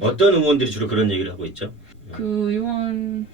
어떤 의원들이 주로 그런 얘기를 하고 있죠? 그 의원에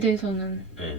대해서는 네.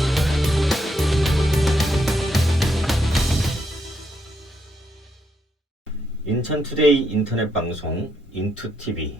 인천투데이 인터넷 방송 인투TV,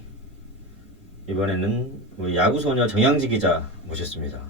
이번에는 우리 야구소녀 정양지 기자 모셨습니다.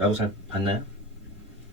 야구 잘 봤나요?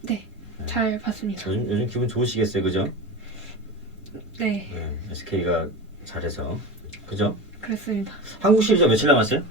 네, 잘 봤습니다. 요즘 기분 좋으시겠어요, 그죠? 네, SK가 잘해서, 그죠? 그렇습니다. 한국 시리즈가 며칠 남았어요?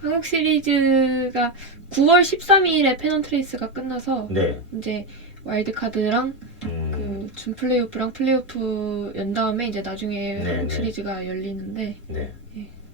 한국 시리즈가 9월 13일에 페넌트레이스가 끝나서 네. 이제 와일드카드랑 그 준 플레이오프랑 플레이오프 연 다음에 이제 나중에 네, 한국 네. 시리즈가 열리는데 네.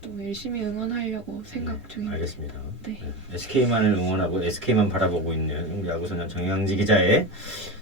또 열심히 응원하려고 생각 중입니다. 알겠습니다. 네. SK만을 응원하고 SK만 바라보고 있는 야구소년 정양지 기자의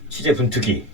취재 분투기.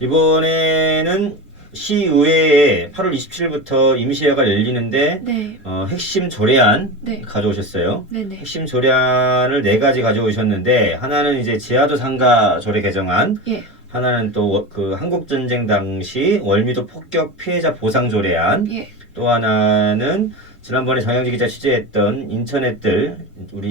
이번에는 시의회에 8월 27일부터 임시회가 열리는데 네, 핵심 조례안 네. 가져오셨어요. 네네. 핵심 조례안을 4가지 가져오셨는데, 하나는 이제 지하도 상가 조례 개정안, 예, 하나는 또 그 한국전쟁 당시 월미도 폭격 피해자 보상 조례안, 예, 또 하나는 지난번에 정영지 기자 취재했던 인천의뜰 우리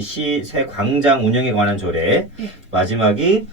시 새 광장 운영에 관한 조례, 예. 마지막이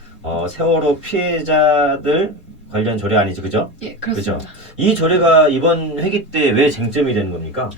세월호 피해자들 관련 조례안이죠, 그죠? 예, 그렇습니다. 이 조례가 이번 회기 때 왜 쟁점이 되는 겁니까?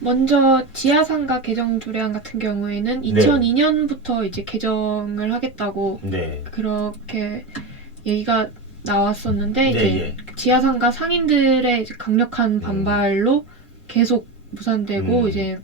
먼저 지하상가 개정 조례안 같은 경우에는 2002년부터 이제 개정을 하겠다고 네. 그렇게 얘기가 나왔었는데 네, 이제 예. 지하상가 상인들의 이제 강력한 반발로 계속 무산되고 이제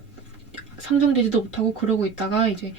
상정되지도 못하고 그러고 있다가 이제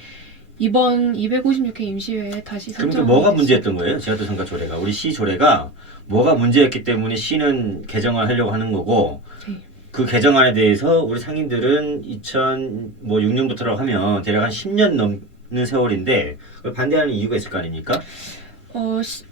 이번 256회 임시회에 다시 그럼 선정이 뭐가 됐습니다. 문제였던 거예요? 지하도 상가 조례가. 우리 시 조례가 뭐가 문제였기 때문에 시는 개정을 하려고 하는 거고, 네. 그 개정안에 대해서 우리 상인들은 2006년부터라고 하면 대략 한 10년 넘는 세월인데 그걸 반대하는 이유가 있을 거 아닙니까?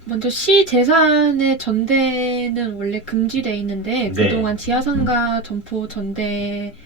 먼저 시 재산의 전대는 원래 금지돼 있는데 네. 그동안 지하상가 점포 전대랑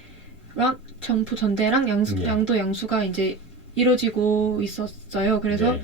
네. 양도 양수가 이제 이루어지고 있었어요. 그래서 네.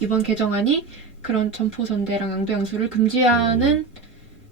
이번 개정안이 그런 점포 전대랑 양도 양수를 금지하는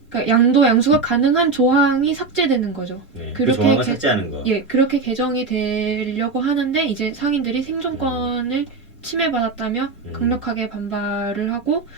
그러니까 양도 양수가 가능한 조항이 삭제되는 거죠. 네. 그 그렇게 조항을 삭제하는 거. 예, 그렇게 개정이 되려고 하는데 이제 상인들이 생존권을 침해받았다며 강력하게 반발을 하고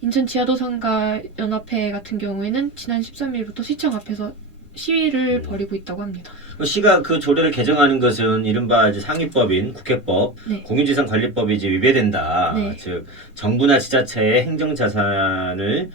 인천 지하도상가 연합회 같은 경우에는 지난 13일부터 시청 앞에서 시위를 벌이고 있다고 합니다. 시가 그 조례를 개정하는 것은 이른바 이제 상위법인 국회법, 네. 공유지상관리법이 이제 위배된다. 네. 즉 정부나 지자체의 행정자산을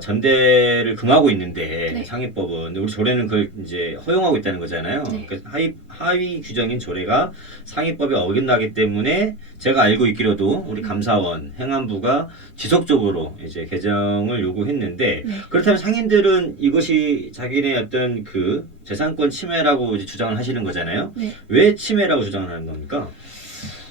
전대를 금하고 있는데 네. 상위법은 우리 조례는 그걸 이제 허용하고 있다는 거잖아요. 네. 그래서 하위 규정인 조례가 상위법에 어긋나기 때문에 제가 알고 있기로도 우리 감사원, 행안부가 지속적으로 이제 개정을 요구했는데 네. 그렇다면 상인들은 이것이 자기네 어떤 그 재산권 침해라고 이제 주장을 하시는 거잖아요. 네. 왜 침해라고 주장을 하는 겁니까?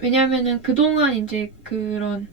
왜냐하면은 그동안 이제 그런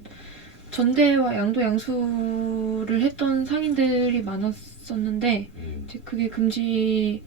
전대와 양도 양수를 했던 상인들이 많았었는데 이제 그게 금지가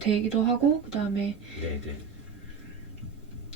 되기도 하고 그다음에 네네.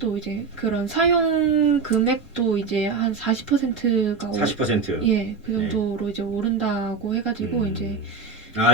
또 이제 그런 사용 금액도 이제 한 40%가 40%. 예, 그 정도로 이제 오른다고 해가지고 이제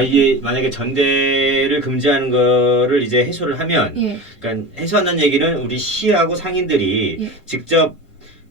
이게 만약에 전대를 금지하는 거를 이제 해소를 하면, 예, 그러니까 해소한다는 얘기는 우리 시하고 상인들이 예. 직접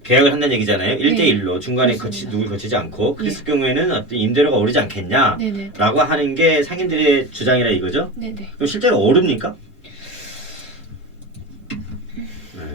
계약을 한다는 얘기잖아요. 1대1로 중간에 그렇습니다. 누굴 거치지 않고 그랬을 경우에는 어떤 임대료가 오르지 않겠냐 네네, 라고 하는 게 상인들의 주장이라 이거죠. 네네. 그럼 실제로 오릅니까?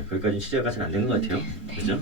거기까지는 취재까지는 안 된 것 같아요. 그죠?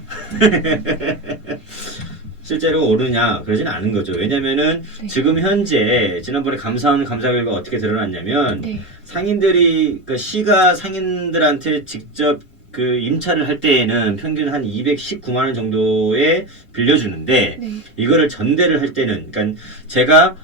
실제로 오르냐 그러지는 않은 거죠. 왜냐면은 지금 현재 지난번에 감사원 감사 결과 어떻게 드러났냐면 상인들이 그 시가 상인들한테 직접 그 임차를 할 때에는 평균 한 219만 원 정도에 빌려주는데 이거를 전대를 할 때는 그러니까 제가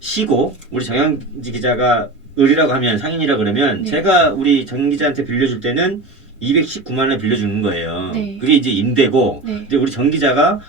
시고 우리 정양지 기자가 을이라고 하면 상인이라 그러면 제가 우리 정 기자한테 빌려줄 때는 219만 원을 빌려주는 거예요. 그게 이제 임대고 이제 우리 정 기자가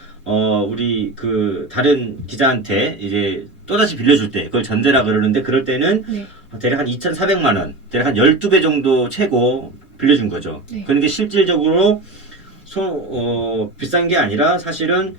우리 그 다른 기자한테 이제 또다시 빌려줄 때 그걸 전대라 그러는데 그럴 때는 대략 한 2,400만 원, 대략 한 12배 정도 최고 빌려준 거죠. 그런 게 실질적으로 비싼 게 아니라 사실은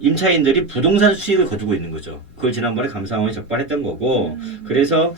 임차인들이 부동산 수익을 거두고 있는 거죠. 그걸 지난번에 감사원이 적발했던 거고, 그래서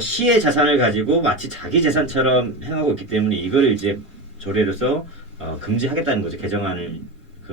시의 자산을 가지고 마치 자기 재산처럼 행하고 있기 때문에 이걸 이제 조례로서 금지하겠다는 거죠. 개정안을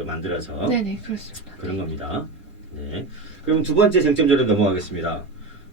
만들어서. 네네, 그렇습니다. 그런 겁니다. 네. 그럼 두 번째 쟁점 조례 넘어가겠습니다.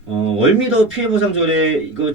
월미도 피해보상 조례 이것도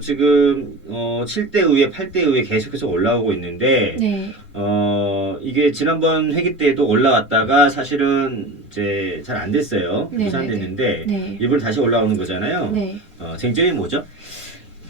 지금 7대 의회, 8대 의회 계속해서 올라오고 있는데 네. 이게 지난번 회기 때도 올라왔다가 사실은 이제 잘 안 됐어요. 네, 무산됐는데 네. 이번 다시 올라오는 거잖아요. 네. 쟁점이 뭐죠?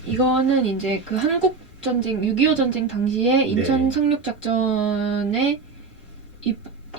이거는 이제 그 한국 전쟁 6.25 전쟁 당시에 인천 네. 상륙 작전에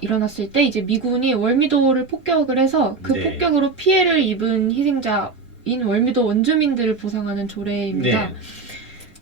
일어났을 때 이제 미군이 월미도를 폭격을 해서 그 네. 폭격으로 피해를 입은 희생자인 월미도 원주민들을 보상하는 조례입니다. 네.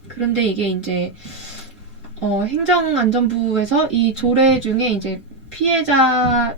그런데 이게 이제 행정안전부에서 이 조례 중에 이제 피해자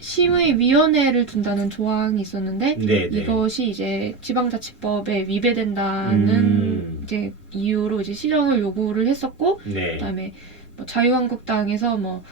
심의위원회를 둔다는 조항이 있었는데 네, 네. 이것이 이제 지방자치법에 위배된다는 이제 이유로 이제 시정을 요구를 했었고 네. 그다음에 뭐 자유한국당에서 뭐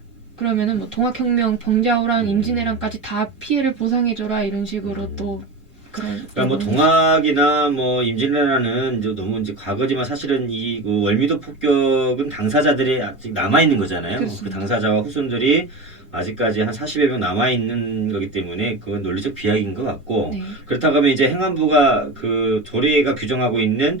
그러면은 뭐 동학혁명 병자호란 임진왜란까지 다 피해를 보상해줘라 이런 식으로 또 그런 그러니까 뭐 동학이나 뭐 임진왜란은 이제 너무 이제 과거지만 사실은 이 월미도 폭격은 당사자들이 아직 남아 있는 거잖아요. 그렇습니다. 그 당사자와 후손들이 아직까지 한 40여 명 남아 있는 거기 때문에 그건 논리적 비약인 것 같고 네. 그렇다고 하면 이제 행안부가 그 조례가 규정하고 있는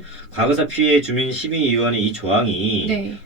과거사 피해 주민 심의위원회 이 조항이 네.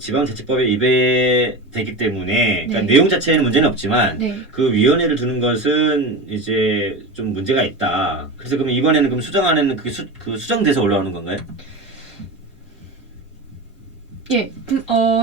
지방자치법에 위배되기 때문에 그러니까 네. 내용 자체에는 문제는 없지만 네. 그 위원회를 두는 것은 이제 좀 문제가 있다. 그래서 그러면 이번에는 그럼 수정안에는 그게 수정돼서 올라오는 건가요? 예,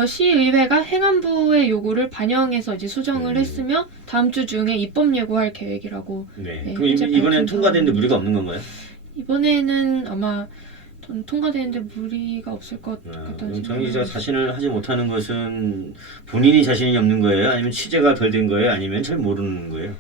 시의회가 행안부의 요구를 반영해서 이제 수정을 했으며 다음 주 중에 입법 예고할 계획이라고. 네. 네, 그럼 현재 이번에는 밝힌 통과되는데 무리가 없는 건가요? 이번에는 아마 전 통과되는데 무리가 없을 것 같다는 정 생각이 기자 자신을 하지 못하는 것은 본인이 자신이 없는 거예요? 아니면 취재가 덜 된 거예요? 아니면 잘 모르는 거예요?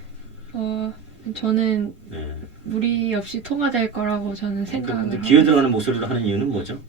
저는 네. 무리 없이 통과될 거라고 저는 생각을 근데 하고 기어 들어가는 목소리로 하는 이유는 뭐죠?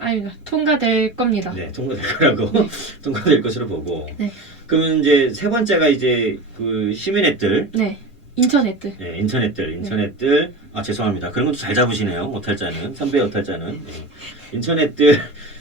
아닙니다. 통과될 겁니다. 네, 통과될 거라고 통과될 것으로 보고. 네. 그러면 이제 세 번째가 이제 그 시민앱들. 네. 인천애들. 네, 인천앱들. 아 죄송합니다. 그런 것도 잘 잡으시네요. 오탈자는 선배 오탈자는. 네. 인천앱들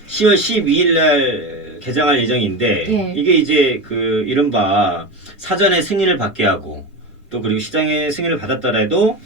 10월 12일 날 개장할 예정인데 예. 이게 이제 그 이른바 사전에 승인을 받게 하고 또 그리고 시장의 승인을 받았더라도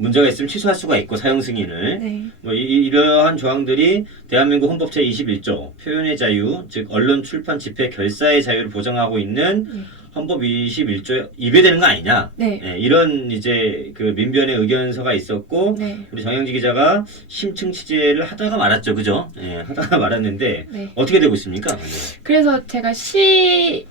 문제가 있으면 취소할 수가 있고 사용 승인을 네. 뭐 이러한 조항들이 대한민국 헌법 제21조 표현의 자유 즉 언론 출판 집회 결사의 자유를 보장하고 있는 헌법 21조에 위배되는 거 아니냐. 네. 네, 이런 이제 그 민변의 의견서가 있었고 네. 우리 정영지 기자가 심층 취재를 하다가 말았죠, 그죠? 네, 하다가 말았는데 네. 어떻게 되고 있습니까? 네. 그래서 제가 시에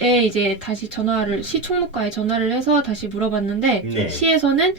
이제 다시 시 총무과에 전화를 해서 다시 물어봤는데 네. 시에서는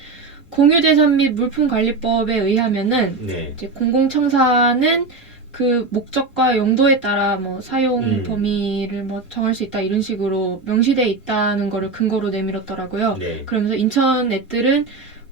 공유재산 및 물품관리법에 의하면은 네. 이제 공공청사는 그 목적과 용도에 따라 뭐 사용 범위를 뭐 정할 수 있다 이런 식으로 명시돼 있다는 거를 근거로 내밀었더라고요. 네. 그러면서 인천 앱들은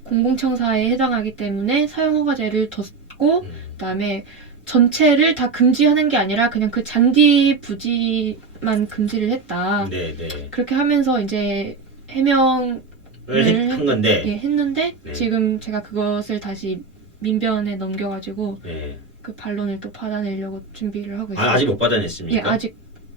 공공청사에 해당하기 때문에 사용허가제를 뒀고 그다음에 전체를 다 금지하는 게 아니라 그냥 그 잔디 부지만 금지를 했다. 네, 네. 그렇게 하면서 이제 해명을 한 건데. 예, 했는데 네. 지금 제가 그것을 다시 민변에 넘겨가지고 네. 그 반론을 또 받아내려고 준비를 하고 있어요. 아직 못 받아냈습니까? 예,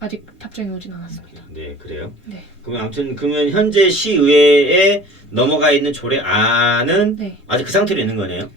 아직 답장이 오진 않았습니다. 네, 그래요. 네. 그러면 아무튼 그러면 현재 시의회에 넘어가 있는 조례안은 네. 아직 그 상태로 있는 거네요.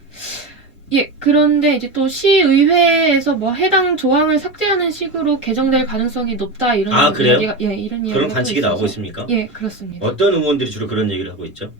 예, 그런데 이제 또 시의회에서 뭐 해당 조항을 삭제하는 식으로 개정될 가능성이 높다 이런 그래요? 이야기가 이런 이야기가 그런 또 관측이 있어서. 나오고 있습니까? 예, 그렇습니다. 어떤 의원들이 주로 그런 얘기를 하고 있죠?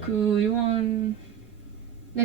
그 의원에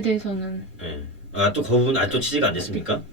대해서는 네. 또 그 부분 또 취재가 안 됐습니까?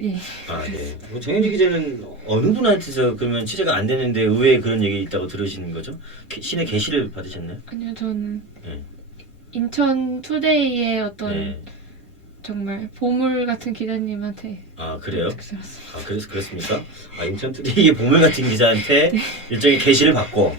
예. 네. 정현지 기자는 어느 분한테서 그러면 취재가 안 되는데 의외에 그런 얘기 있다고 들으시는 거죠? 신의 계시를 받으셨나요? 아니요, 저는 네. 인천 투데이의 어떤 네. 정말 보물 같은 기자님한테 그래요? 들었습니다. 그래서 그렇습니까? 인천투데이의 보물 같은 기자한테 일종의 계시를 받고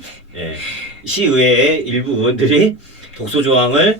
시의회의 일부 의원들이 독소 조항을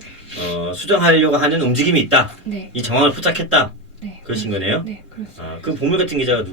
수정하려고 하는 움직임이 있다. 네. 이 정황을 포착했다. 네. 그러신 거네요? 네, 그렇습니다. 그 보물 같은 기자가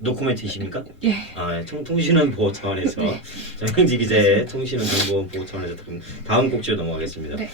노코멘트이십니까? 예. 아, 통신원 보호 차원에서 네. 정영지 기자의 통신원 정보원 보호 차원에서 그럼 다음 곡지로 넘어가겠습니다. 네.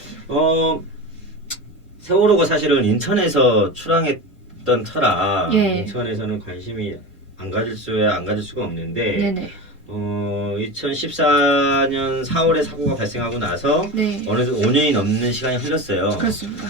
세월호가 사실은 인천에서 출항했던 터라 예. 인천에서는 관심이 안 가질 수가 없는데 네네. 2014년 4월에 사고가 발생하고 나서 네. 어느덧 5년이 넘는 시간이 흘렀어요. 그렇습니다.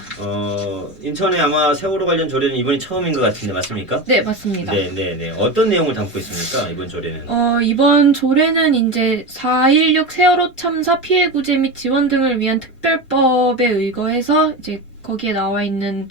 인천에 아마 세월호 관련 조례는 이번이 처음인 것 같은데 맞습니까? 네, 맞습니다. 네. 어떤 내용을 담고 있습니까? 이번 조례는? 이번 조례는 이제 4.16 세월호 참사 피해 구제 및 지원 등을 위한 특별법에 의거해서 이제 거기에 나와 있는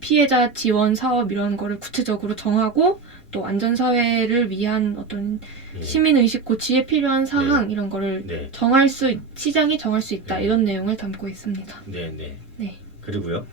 피해자 지원 사업 이런 거를 구체적으로 정하고 또 안전사회를 위한 어떤 시민의식 고취에 필요한 사항 이런 거를 시장이 정할 수 있다 이런 내용을 담고 있습니다. 네. 네. 그리고요?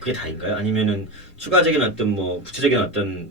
그게 다인가요? 아니면은 추가적인 어떤 구체적인 어떤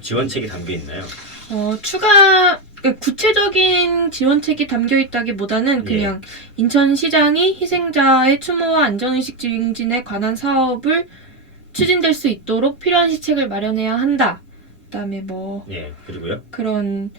지원책이 담겨 있나요? 구체적인 지원책이 담겨 있다기보다는 그냥 인천시장이 희생자의 추모와 안전의식 증진에 관한 사업을 추진될 수 있도록 필요한 시책을 마련해야 한다. 그다음에 그리고요? 그런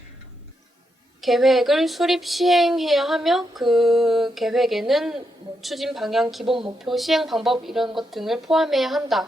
계획을 수립 시행해야 하며 그 계획에는 추진 방향, 기본 목표, 시행 방법 이런 것 등을 포함해야 한다.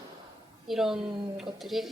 이런 것들이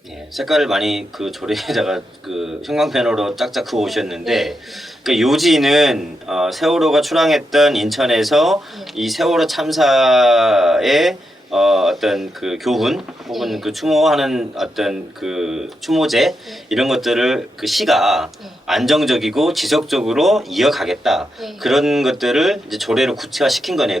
색깔을 많이 그 조례에다가 그 형광펜으로 짝짝 그어 오셨는데 그 요지는 세월호가 출항했던 인천에서 이 세월호 참사의 어떤 그 교훈 혹은 그 추모하는 어떤 그 추모제 이런 것들을 그 시가 안정적이고 지속적으로 이어가겠다 그런 것들을 이제 조례로 구체화시킨 거네요,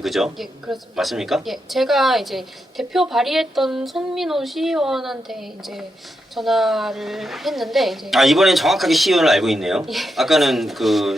그죠? 예, 그렇습니다. 맞습니까? 예, 제가 이제 대표 발의했던 손민호 시의원한테 이제 전화를 했는데 이제 이번엔 정확하게 시의원을 알고 있네요. 아까는 그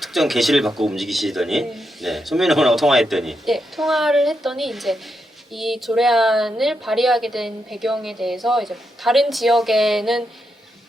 특정 계시를 받고 움직이시더니 손민호 의원하고 통화했더니 통화를 했더니 이제 이 조례안을 발의하게 된 배경에 대해서 이제 다른 지역에는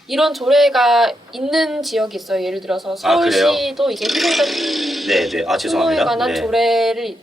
이런 조례가 있는 지역이 있어요. 예를 들어서 서울시도 이제 희생자 추모에 관한 조례를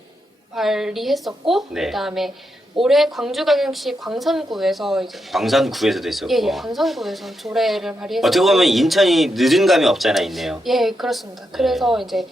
발의했었고 그다음에 올해 광주광역시 광산구에서 이제 광산구에서도 있었고 광산구에서 조례를 발의했었고 어떻게 보면 인천이 늦은 감이 없잖아 있네요. 예, 그렇습니다. 그래서 이제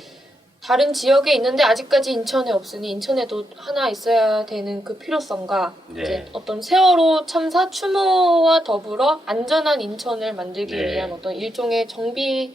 다른 지역에 있는데 아직까지 인천에 없으니 인천에도 하나 있어야 되는 그 필요성과 이제 어떤 세월호 참사 추모와 더불어 안전한 인천을 만들기 위한 어떤 일종의 정비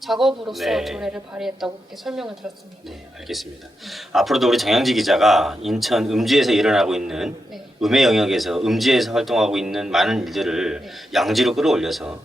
작업으로서 조례를 발의했다고 그렇게 설명을 들었습니다. 네, 알겠습니다. 앞으로도 우리 정영지 기자가 인천 음지에서 일어나고 있는 음의 영역에서 음지에서 활동하고 있는 많은 일들을 양지로 끌어올려서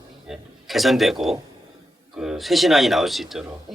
개선되고 그 쇄신안이 나올 수 있도록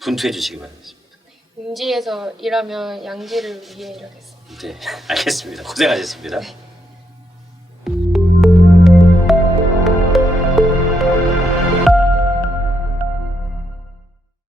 분투해 주시기 바라겠습니다. 음지에서 일하며 양지를 위해 일하겠습니다. 네, 알겠습니다. 고생하셨습니다.